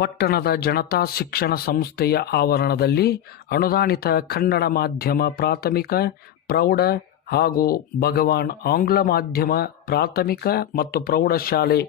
ಪಟ್ಟಣದ ಜನತಾ ಶಿಕ್ಷಣ ಸಂಸ್ಥೆಯ ಆವರಣದಲ್ಲಿ ಅನುದಾನಿತ ಕನ್ನಡ ಮಾಧ್ಯಮ ಪ್ರಾಥಮಿಕ, ಪ್ರೌಢ ಹಾಗೂ ಭಗವಾನ್ ಆಂಗ್ಲ ಮಾಧ್ಯಮ ಪ್ರಾಥಮಿಕ ಮತ್ತು ಪ್ರೌಢಶಾಲೆ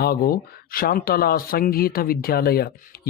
ಹಾಗೂ ಶಾಂತಲಾ ಸಂಗೀತ ವಿದ್ಯಾಲಯ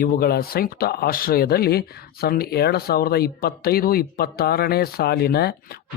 ಇವುಗಳ ಸಂಯುಕ್ತ ಆಶ್ರಯದಲ್ಲಿ 2025-26ನೇ ಸಾಲಿನ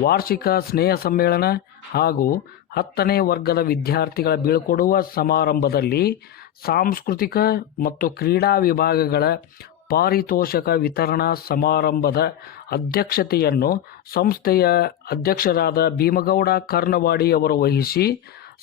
ವಾರ್ಷಿಕ ಸ್ನೇಹ ಸಮ್ಮೇಳನ ಹಾಗೂ 10ನೇ ವರ್ಗದ ವಿದ್ಯಾರ್ಥಿಗಳ ಬೀಳ್ಕೊಡುವ ಸಮಾರಂಭದಲ್ಲಿ ಸಾಂಸ್ಕೃತಿಕ ಮತ್ತು ಕ್ರೀಡಾ ವಿಭಾಗಗಳ ಪಾರಿತೋಷಕ ವಿತರಣಾ ಸಮಾರಂಭದ ಅಧ್ಯಕ್ಷತೆಯನ್ನು ಸಂಸ್ಥೆಯ ಅಧ್ಯಕ್ಷರಾದ ಭೀಮಗೌಡ ಕರ್ನವಾಡಿ ಅವರು ವಹಿಸಿ,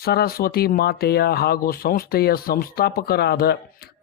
ಸರಸ್ವತಿ ಮಾತೆಯ ಹಾಗೂ ಸಂಸ್ಥೆಯ ಸಂಸ್ಥಾಪಕರಾದ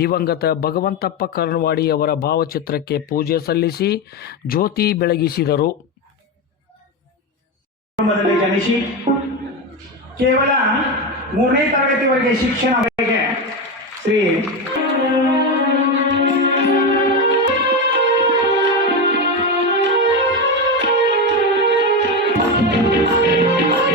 ದಿವಂಗತ ಭಗವಂತಪ್ಪ ಕರ್ನವಾಡಿ ಅವರ ಭಾವಚಿತ್ರಕ್ಕೆ ಪೂಜೆ ಸಲ್ಲಿಸಿ ಜ್ಯೋತಿ ಬೆಳಗಿಸಿದರು. ಜನಿಸಿ ಕೇವಲ 3ನೇ ತರಗತಿವರೆಗೆ ಶಿಕ್ಷಣವರೆಗೆ ಶ್ರೀ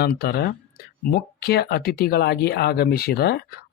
ನಂತರ ಮುಖ್ಯ ಅತಿಥಿಗಳಾಗಿ ಆಗಮಿಸಿದ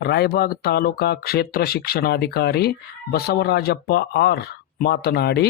ರಾಯಬಾಗ್ ತಾಲೂಕಾ ಕ್ಷೇತ್ರ ಶಿಕ್ಷಣಾಧಿಕಾರಿ ಬಸವರಾಜಪ್ಪ ಆರ್ ಮಾತನಾಡಿ,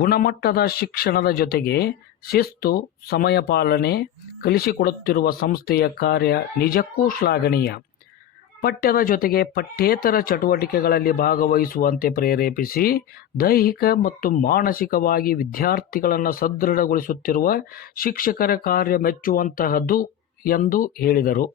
ಗುಣಮಟ್ಟದ ಶಿಕ್ಷಣದ ಜೊತೆಗೆ ಶಿಸ್ತು, ಸಮಯ ಪಾಲನೆ ಕಲಿಸಿಕೊಡುತ್ತಿರುವ ಸಂಸ್ಥೆಯ ಕಾರ್ಯ ನಿಜಕ್ಕೂ ಶ್ಲಾಘನೀಯ. ಪಠ್ಯದ ಜೊತೆಗೆ ಪಠ್ಯೇತರ ಚಟುವಟಿಕೆಗಳಲ್ಲಿ ಭಾಗವಹಿಸುವಂತೆ ಪ್ರೇರೇಪಿಸಿ ದೈಹಿಕ ಮತ್ತು ಮಾನಸಿಕವಾಗಿ ವಿದ್ಯಾರ್ಥಿಗಳನ್ನು ಸದೃಢಗೊಳಿಸುತ್ತಿರುವ ಶಿಕ್ಷಕರ ಕಾರ್ಯ ಮೆಚ್ಚುವಂತಹದ್ದು ಎಂದು ಹೇಳಿದರು.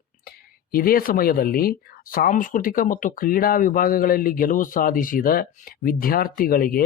ಇದೇ ಸಮಯದಲ್ಲಿ ಸಾಂಸ್ಕೃತಿಕ ಮತ್ತು ಕ್ರೀಡಾ ವಿಭಾಗಗಳಲ್ಲಿ ಗೆಲುವು ಸಾಧಿಸಿದ ವಿದ್ಯಾರ್ಥಿಗಳಿಗೆ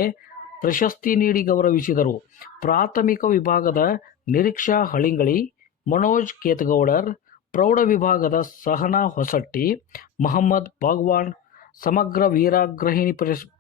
ಪ್ರಶಸ್ತಿ ನೀಡಿ ಗೌರವಿಸಿದರು. ಪ್ರಾಥಮಿಕ ವಿಭಾಗದ ನಿರೀಕ್ಷಾ ಹಳಿಂಗಳಿ, ಮನೋಜ್ ಕೇತಗೌಡರ್, ಪ್ರೌಢ ವಿಭಾಗದ ಸಹನಾ ಹೊಸಟ್ಟಿ, ಮಹಮ್ಮದ್ ಭಗವಾನ್ ಸಮಗ್ರ ವೀರಾಗ್ರಹಿಣಿ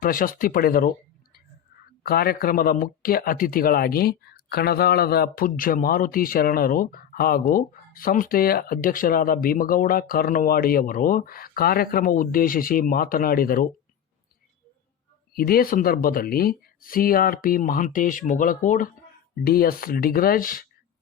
ಪ್ರಶಸ್ತಿ ಪಡೆದರು. ಕಾರ್ಯಕ್ರಮದ ಮುಖ್ಯ ಅತಿಥಿಗಳಾಗಿ ಕಣದಾಳದ ಪೂಜ್ಯ ಮಾರುತಿ ಶರಣರು ಹಾಗೂ ಸಂಸ್ಥೆಯ ಅಧ್ಯಕ್ಷರಾದ ಭೀಮಗೌಡ ಕರ್ನವಾಡಿಯವರು ಕಾರ್ಯಕ್ರಮ ಉದ್ದೇಶಿಸಿ ಮಾತನಾಡಿದರು. ಇದೇ ಸಂದರ್ಭದಲ್ಲಿ CRP Mahantesh Mugalkod, DS Digraj,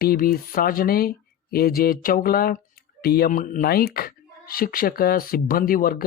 TB Sajane, AJ Chougla, TM Naik, ಶಿಕ್ಷಕ ಸಿಬ್ಬಂದಿ ವರ್ಗ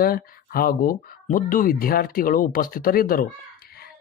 ಹಾಗೂ ಮುದ್ದು ವಿದ್ಯಾರ್ಥಿಗಳು ಉಪಸ್ಥಿತರಿದ್ದರು.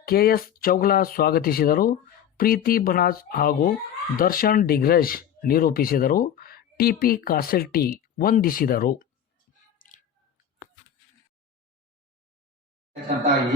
ಕೆಎಸ್ ಚೌಗ್ಲಾ ಸ್ವಾಗತಿಸಿದರು. ಪ್ರೀತಿ ಬನಾಜ್ ಹಾಗೂ ದರ್ಶನ್ ಡಿಗ್ರಜ್ ನಿರೂಪಿಸಿದರು. ಟಿಪಿ ಕಾಸೆಟ್ಟಿ ವಂದಿಸಿದರು.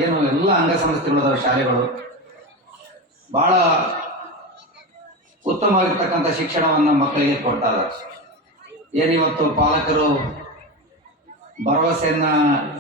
ಏನು ಎಲ್ಲ ಅಂಗಸಂಸ್ಥೆಗಳ ಶಾಲೆಗಳು ಬಹಳ ಉತ್ತಮವಾಗಿರ್ತಕ್ಕಂಥ ಶಿಕ್ಷಣವನ್ನು ಮಕ್ಕಳಿಗೆ ಕೊಡ್ತಾ ಇದ್ದಾರೆ. ಏನಿವತ್ತು ಪಾಲಕರು ಭರವಸೆಯನ್ನ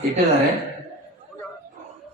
ಇಟ್ಟಿದ್ದಾರೆ,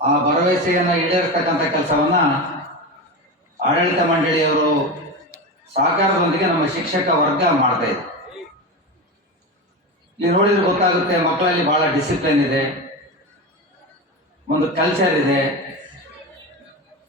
ಆ ಭರವಸೆಯನ್ನು ಈಡೇರಿಸ್ತಕ್ಕಂಥ ಕೆಲಸವನ್ನ ಆಡಳಿತ ಮಂಡಳಿಯವರು ಸಹಕಾರದೊಂದಿಗೆ ನಮ್ಮ ಶಿಕ್ಷಕ ವರ್ಗ ಮಾಡ್ತಾ ಇದೆ. ಇಲ್ಲಿ ನೋಡಿದ್ರೆ ಗೊತ್ತಾಗುತ್ತೆ, ಮಕ್ಕಳಲ್ಲಿ ಬಹಳ ಡಿಸಿಪ್ಲಿನ್ ಇದೆ, ಒಂದು ಕಲ್ಚರ್ ಇದೆ,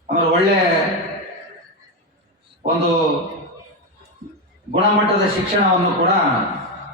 ಆಮೇಲೆ ಒಳ್ಳೆ ಒಂದು ಗುಣಮಟ್ಟದ ಶಿಕ್ಷಣವನ್ನು ಕೂಡ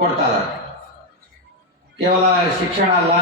ಕೊಡ್ತಾ ಇದ್ದಾರೆ. ಕೇವಲ ಶಿಕ್ಷಣ ಅಲ್ಲ,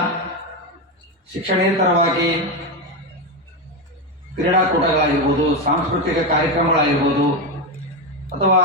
ಶಿಕ್ಷಣೇತರವಾಗಿ ಕ್ರೀಡಾಕೂಟಗಳಾಗಿರ್ಬೋದು, ಸಾಂಸ್ಕೃತಿಕ ಕಾರ್ಯಕ್ರಮಗಳಾಗಿರ್ಬೋದು, ಅಥವಾ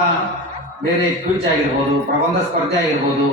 ಬೇರೆ ಕ್ವಿಜ್ ಆಗಿರ್ಬೋದು, ಪ್ರಬಂಧ ಸ್ಪರ್ಧೆ ಆಗಿರ್ಬೋದು,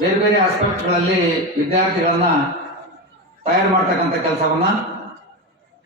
ಬೇರೆ ಬೇರೆ ಆಸ್ಪೆಕ್ಟ್ಗಳಲ್ಲಿ ವಿದ್ಯಾರ್ಥಿಗಳನ್ನು ತಯಾರು ಮಾಡ್ತಕ್ಕಂಥ ಕೆಲಸವನ್ನು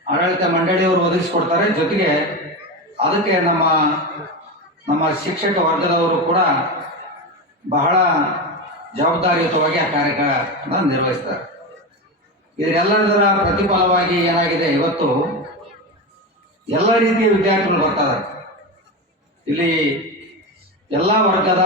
ಆಡಳಿತ ಮಂಡಳಿಯವರು ಒದಗಿಸಿಕೊಡ್ತಾರೆ. ಜೊತೆಗೆ ಅದಕ್ಕೆ ನಮ್ಮ ಶಿಕ್ಷಕ ವರ್ಗದವರು ಕೂಡ ಬಹಳ ಜವಾಬ್ದಾರಿಯುತವಾಗಿ ಆ ಕಾರ್ಯಕ್ರಮ ನಿರ್ವಹಿಸ್ತಾರೆ. ಇದರೆಲ್ಲದರ ಪ್ರತಿಫಲವಾಗಿ ಏನಾಗಿದೆ, ಇವತ್ತು ಎಲ್ಲ ರೀತಿಯ ವಿದ್ಯಾರ್ಥಿಗಳು ಬರ್ತಾ ಇದ್ದಾರೆ. ಇಲ್ಲಿ ಎಲ್ಲ ವರ್ಗದ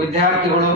ವಿದ್ಯಾರ್ಥಿಗಳು,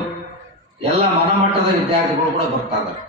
ಎಲ್ಲ ಮನಮಟ್ಟದ ವಿದ್ಯಾರ್ಥಿಗಳು ಕೂಡ ಬರ್ತಾ ಇದ್ದಾರೆ.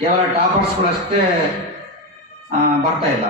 ಕೇವಲ ಟಾಪರ್ಸ್ಗಳಷ್ಟೇ ಬರ್ತಾ ಇಲ್ಲ,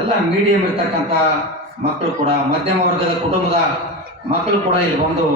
ಎಲ್ಲ ಮೀಡಿಯಂ ಇರ್ತಕ್ಕಂಥ ಮಕ್ಕಳು ಕೂಡ, ಮಧ್ಯಮ ವರ್ಗದ ಕುಟುಂಬದ ಮಕ್ಕಳು ಕೂಡ ಇಲ್ಲಿ ಬಂದು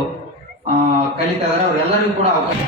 ಕಲಿತಾ ಇದ್ದಾರೆ. ಅವರೆಲ್ಲರಿಗೂ ಕೂಡ ಅವಕಾಶ.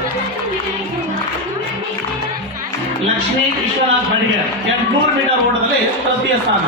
ಲಕ್ಷ್ಮೀ ವಿಶ್ವನಾಥ್ ಬಡಿಗೇರ್ 800 ಮೀಟರ್ ಓಟದಲ್ಲಿ ತೃತೀಯ ಸ್ಥಾನ.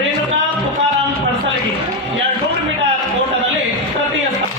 ರೇಣುಕಾ ತುಕಾರಾಮ್ ಪಡ್ಸಲಗಿ 200 ಮೀಟರ್ ಓಟದಲ್ಲಿ ತೃತೀಯ ಸ್ಥಾನ.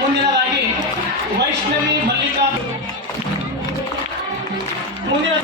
ಮುಂದಿನದಾಗಿ ವೈಷ್ಣವಿ ಮಲ್ಲಿಕಾ. ಮುಂದಿನ